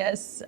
Yes.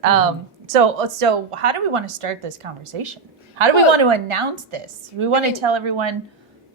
So how do we want to start this conversation? How do we want to announce this? We want to tell everyone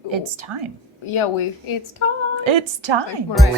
it's time. Yeah, it's time. It's time. Right.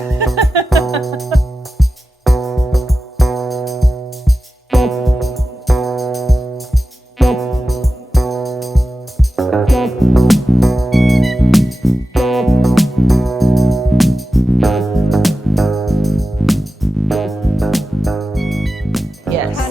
Yes.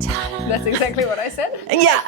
Ta-da. That's exactly what I said. Yeah.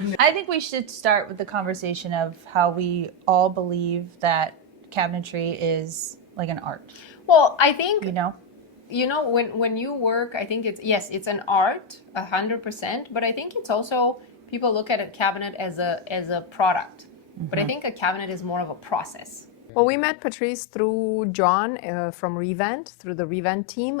I think we should start with the conversation of how we all believe that cabinetry is like an art. Well, I think when you work, I think it's an art 100%, but I think it's also people look at a cabinet as a product. But I think a cabinet is more of a process. Well, we met Patrice through John from Revent, through the Revent team,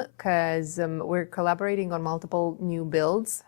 because we're collaborating on multiple new builds,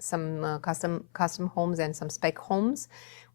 some custom homes and some spec homes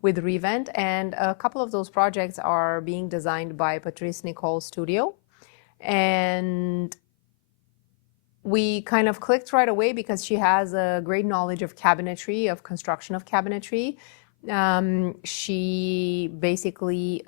with Revent. And a couple of those projects are being designed by Patrice Nichole Studio. And we kind of clicked right away because she has a great knowledge of cabinetry, of construction of cabinetry. She basically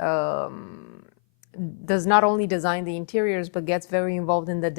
does not only design the interiors, but gets very involved in the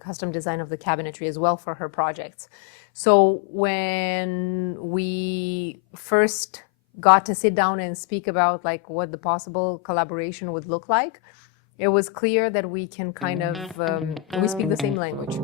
custom design of the cabinetry as well for her projects. So when we first got to sit down and speak about like what the possible collaboration would look like, it was clear that we can kind of, we speak the same language.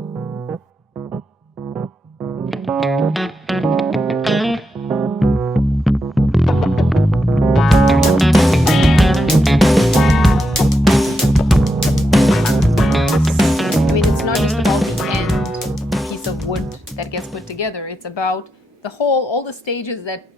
That gets put together. It's about all the stages that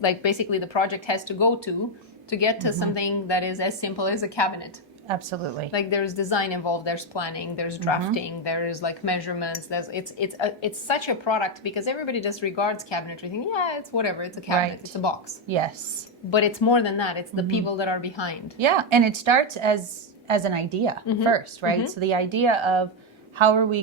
like basically the project has to go to get to something that is as simple as a cabinet. Absolutely. Like there's design involved, there's planning, there's drafting, there's like measurements, it's such a product because everybody just regards cabinetry thinking, yeah, it's whatever, it's a cabinet, it's a box. Yes. But it's more than that, it's the people that are behind. Yeah, and it starts as an idea first, right? So the idea of how are we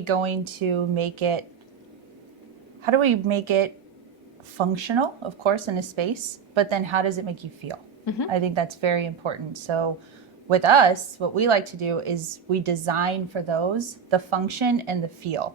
going to make it functional, of course, in a space, but then how does it make you feel? I think that's very important. So with us, what we like to do is we design for those, the function and the feel,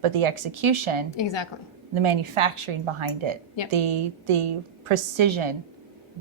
but the execution, exactly, the manufacturing behind it, yep, the precision,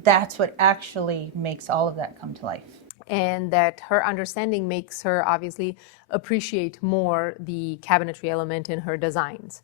that's what actually makes all of that come to life. And that her understanding makes her obviously appreciate more the cabinetry element in her designs.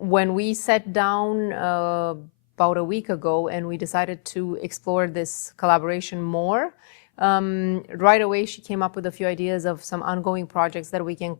When we sat down about a week ago and we decided to explore this collaboration more, right away she came up with a few ideas of some ongoing projects that we can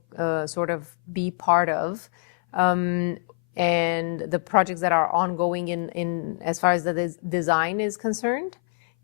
sort of be part of. And the projects that are ongoing in as far as the design is concerned,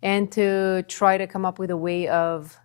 and to try to come up with a way of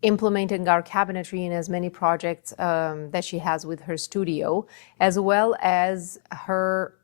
implementing our cabinetry in as many projects that she has with her studio, as well as her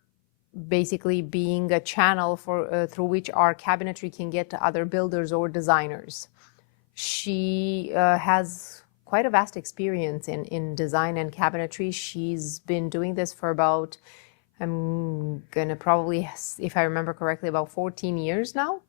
basically being a channel for through which our cabinetry can get to other builders or designers. She has quite a vast experience in design and cabinetry. She's been doing this for about, I'm gonna probably, if I remember correctly, about 14 years now.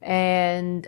And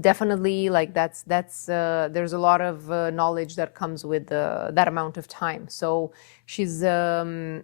definitely, like that's there's a lot of knowledge that comes with that amount of time. So she's known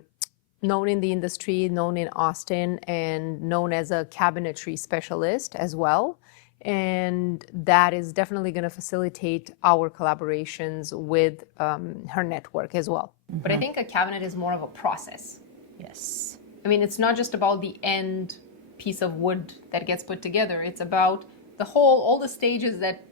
in the industry, known in Austin, and known as a cabinetry specialist as well. And that is definitely going to facilitate our collaborations with her network as well. But I think a cabinet is more of a process. Yes. I mean, it's not just about the end piece of wood that gets put together. It's about all the stages that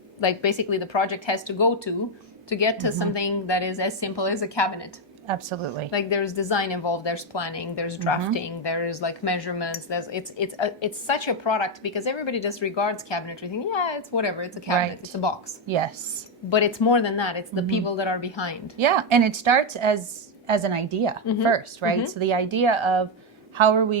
like basically the project has to go to get to something that is as simple as a cabinet. Absolutely. Like there's design involved, there's planning, there's drafting, there's like measurements, it's such a product because everybody just regards cabinetry thinking, yeah, it's whatever, it's a cabinet, it's a box. Yes. But it's more than that, it's the people that are behind. Yeah, and it starts as an idea first, right? So the idea of how are we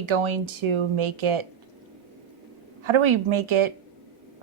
going to make it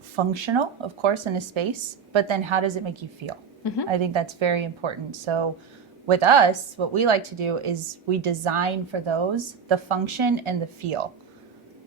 functional, of course, in a space, but then how does it make you feel? I think that's very important. So with us, what we like to do is we design for those, the function and the feel,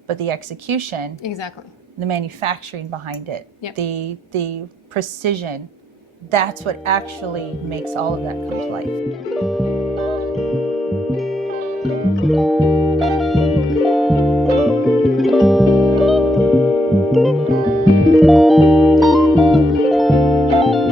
but the execution, Exactly. the manufacturing behind it, Yep. the precision, that's what actually makes all of that come to life.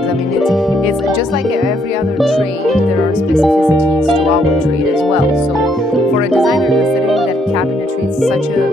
I mean, it's just like every other trade, there are specificities to our trade as well. So for a designer, considering that cabinetry is such a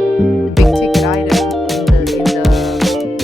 big ticket item in the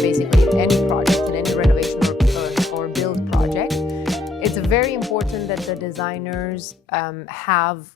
basically in any project, in any renovation or build project, it's very important that the designers have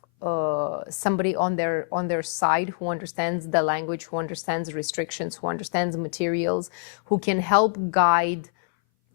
somebody on their side who understands the language, who understands restrictions, who understands materials, who can help guide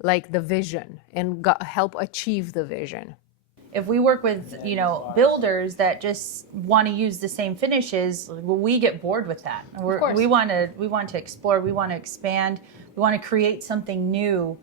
like the vision and help achieve the vision. If we work with, builders that just want to use the same finishes, we get bored with that. course. We want to explore, we want to expand, we want to create something new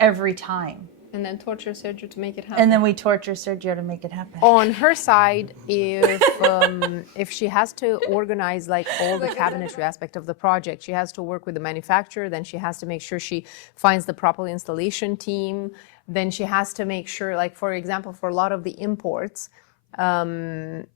every time. And then torture Sergio to make it happen. And then we torture Sergio to make it happen. On her side, if she has to organize like all the cabinetry aspect of the project, she has to work with the manufacturer, then she has to make sure she finds the proper installation team, then she has to make sure, like for example, for a lot of the imports, you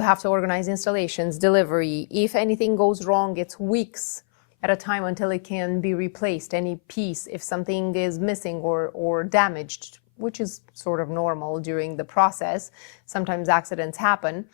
have to organize installations, delivery. If anything goes wrong, it's weeks at a time until it can be replaced, any piece, if something is missing or damaged, which is sort of normal during the process. Sometimes accidents happen.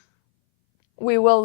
We will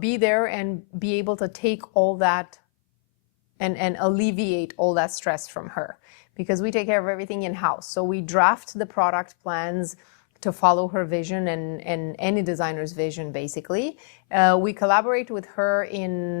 be there and be able to take all that and alleviate all that stress from her, because we take care of everything in-house. So we draft the product plans to follow her vision and any designer's vision, basically. We collaborate with her in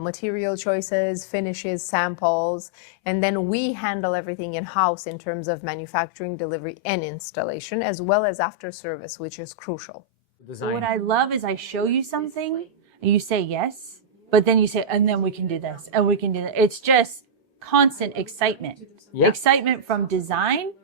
material choices, finishes, samples, and then we handle everything in-house in terms of manufacturing, delivery, and installation, as well as after service, which is crucial. So what I love is I show you something, and you say yes, but then you say, and then we can do this, and we can do that. It's just constant excitement. Yeah. Excitement from design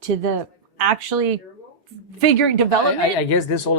to the actually figuring development. I guess all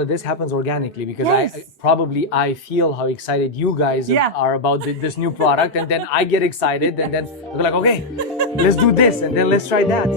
of this happens organically, because Yes. I feel how excited you guys Yeah. are about this new product, and then I get excited, and then we're like, okay, let's do this, and then let's try that.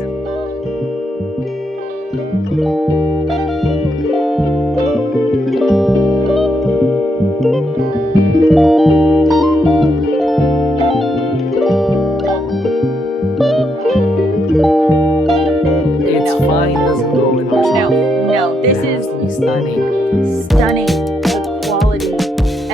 It's fine doesn't go in our shop. No, this It has is to be stunning. stunning, the quality,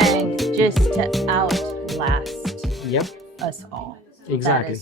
and just to outlast Yep. us all. Exactly.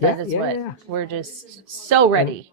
That is what Yeah. we're just so ready.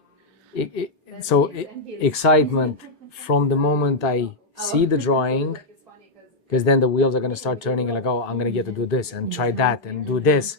Excitement from the moment I see the drawing, because then the wheels are going to start turning, like, oh, I'm going to get to do this and try that and do this.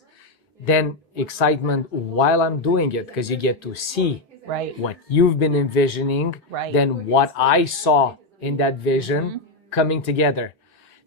Then excitement while I'm doing it, because you get to see Right. what you've been envisioning, Right. then what I saw in that vision coming together.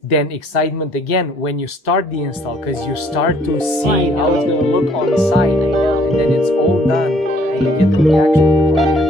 Then excitement again when you start the install, because you start to see how it's going to look on site, and then it's all done, and you get the reaction of the client.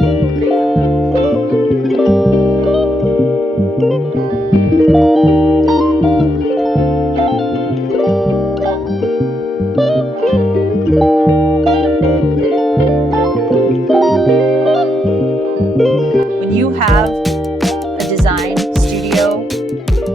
When you have a design studio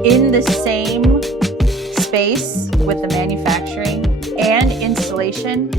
in the same space with the manufacturing and installation,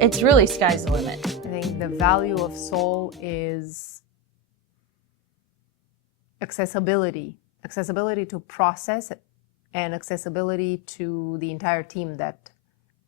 it's really sky's the limit. I think the value of SOLLe is accessibility to process and accessibility to the entire team that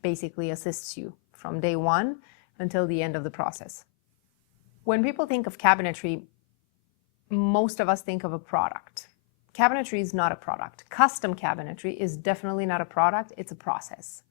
basically assists you from day one until the end of the process. When people think of cabinetry, most of us think of a product. Cabinetry is not a product. Custom cabinetry is definitely not a product, it's a process.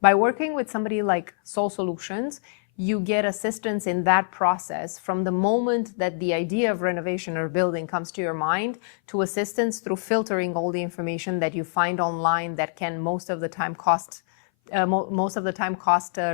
By working with somebody like SOLLe Solutions, you get assistance in that process from the moment that the idea of renovation or building comes to your mind, to assistance through filtering all the information that you find online that can most of the time cost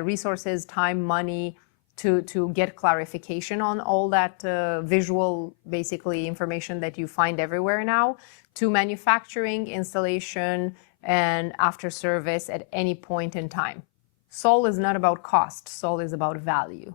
resources, time, money, to get clarification on all that visual, basically, information that you find everywhere now, to manufacturing, installation, and after service at any point in time. SOLLe is not about cost. SOLLe is about value.